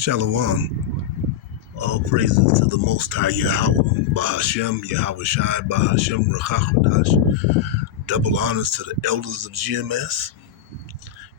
Shalom. All praises to the Most High Yahweh, Bahashem, Yahweh Shai, Bahashem, Rachakodash. Double honors to the elders of GMS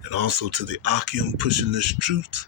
and also to the Akim pushing this truth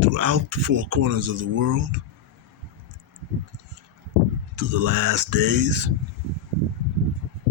throughout the four corners of the world through the last days,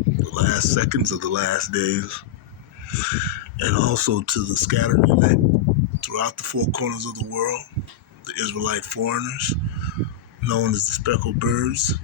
the last seconds of the last days, and also to the scattered elect throughout the four corners of the world, the Israelite foreigners, known as the speckled birds,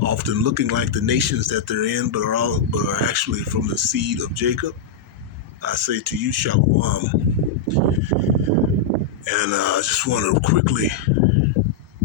often looking like the nations that they're in, but are actually from the seed of Jacob. I say to you, Shalom. And I just want to quickly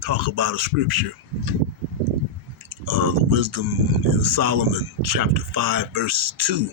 talk about a scripture, the wisdom in Solomon, chapter 5, verse 2,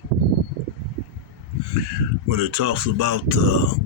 when it talks about the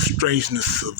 strangeness of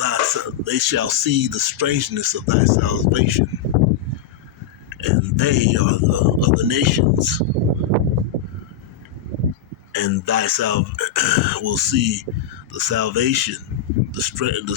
they shall see the strangeness of thy salvation, and they are the other nations, and will see the salvation, the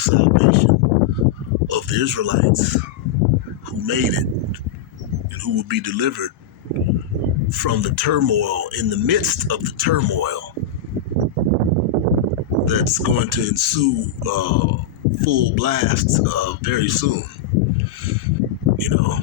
salvation of the Israelites who made it and who will be delivered from the turmoil, in the midst of the turmoil that's going to ensue full blast very soon. You know,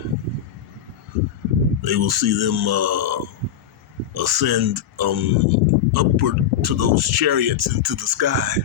they will see them ascend upward to those chariots into the sky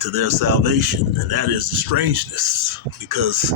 to their salvation, and that is the strangeness, because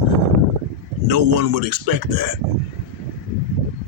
no one would expect that.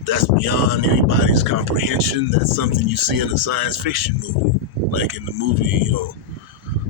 That's beyond anybody's comprehension. That's something you see in a science fiction movie, like in the movie,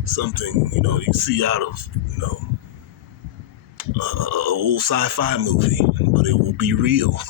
something, you see out of, a old sci-fi movie, but it will be real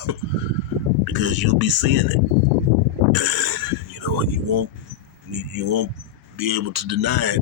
because you'll be seeing it, and you won't be able to deny it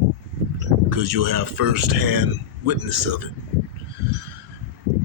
because you'll have first-hand witness of it.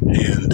And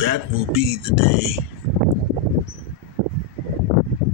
that will be the day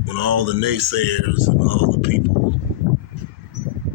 when all the naysayers and all the people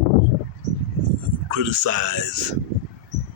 who criticize,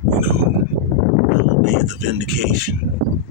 that will be the vindication.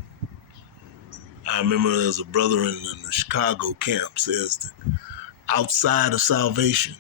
I remember there's a brother in the Chicago camp says that outside of salvation,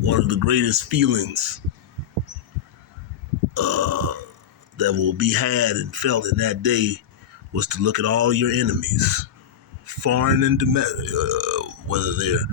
one of the greatest feelings that will be had and felt in that day was to look at all your enemies, foreign and domestic, whether they're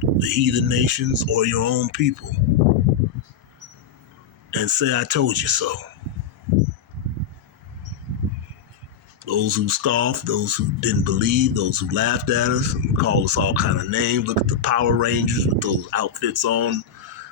the heathen nations or your own people, and say, I told you so. Those who scoffed, those who didn't believe, those who laughed at us and called us all kind of names. Look at the Power Rangers with those outfits on,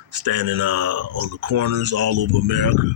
standing on the corners all over America,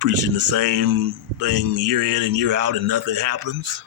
preaching the same thing year in and year out, and nothing happens.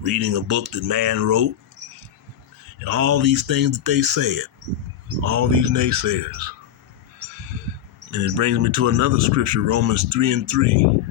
Reading a book that man wrote, and all these things that they say all these naysayers. And it brings me to another scripture, Romans 3:3.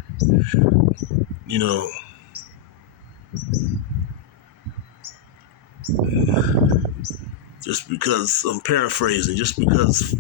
Just because, I'm paraphrasing, just because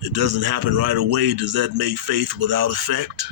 it doesn't happen right away, does that make faith without effect?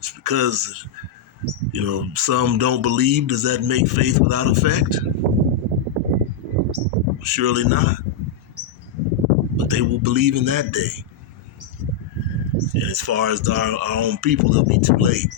Just because, some don't believe, does that make faith without effect? Surely not. But they will believe in that day. And as far as our own people, they'll be too late.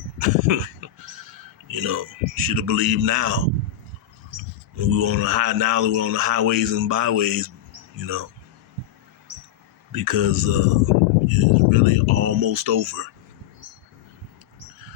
Should have believed now. When we were on we're on the highways and byways, because it is really almost over.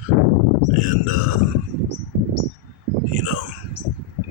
And,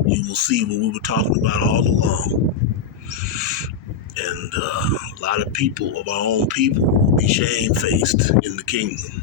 you will see what we were talking about all along. And a lot of people, of our own people, will be shamefaced in the kingdom,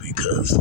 because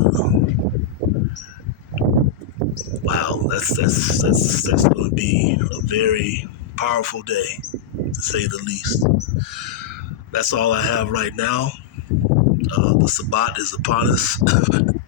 wow, that's going to be a very powerful day, to say the least. That's all I have right now. The Sabbath is upon us. And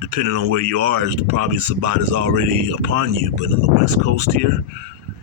depending on where you are, probably Sabbath is already upon you. But in the West Coast here,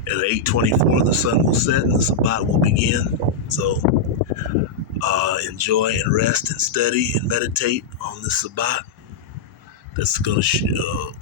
at 8:24, the sun will set and the Sabbath will begin. So enjoy and rest and study and meditate on this Sabbath that's going to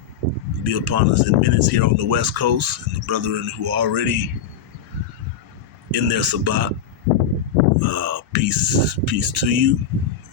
be upon us in minutes here on the West Coast. And the brethren who are already in their Sabbath, peace to you.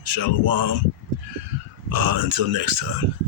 Shalom. Until next time.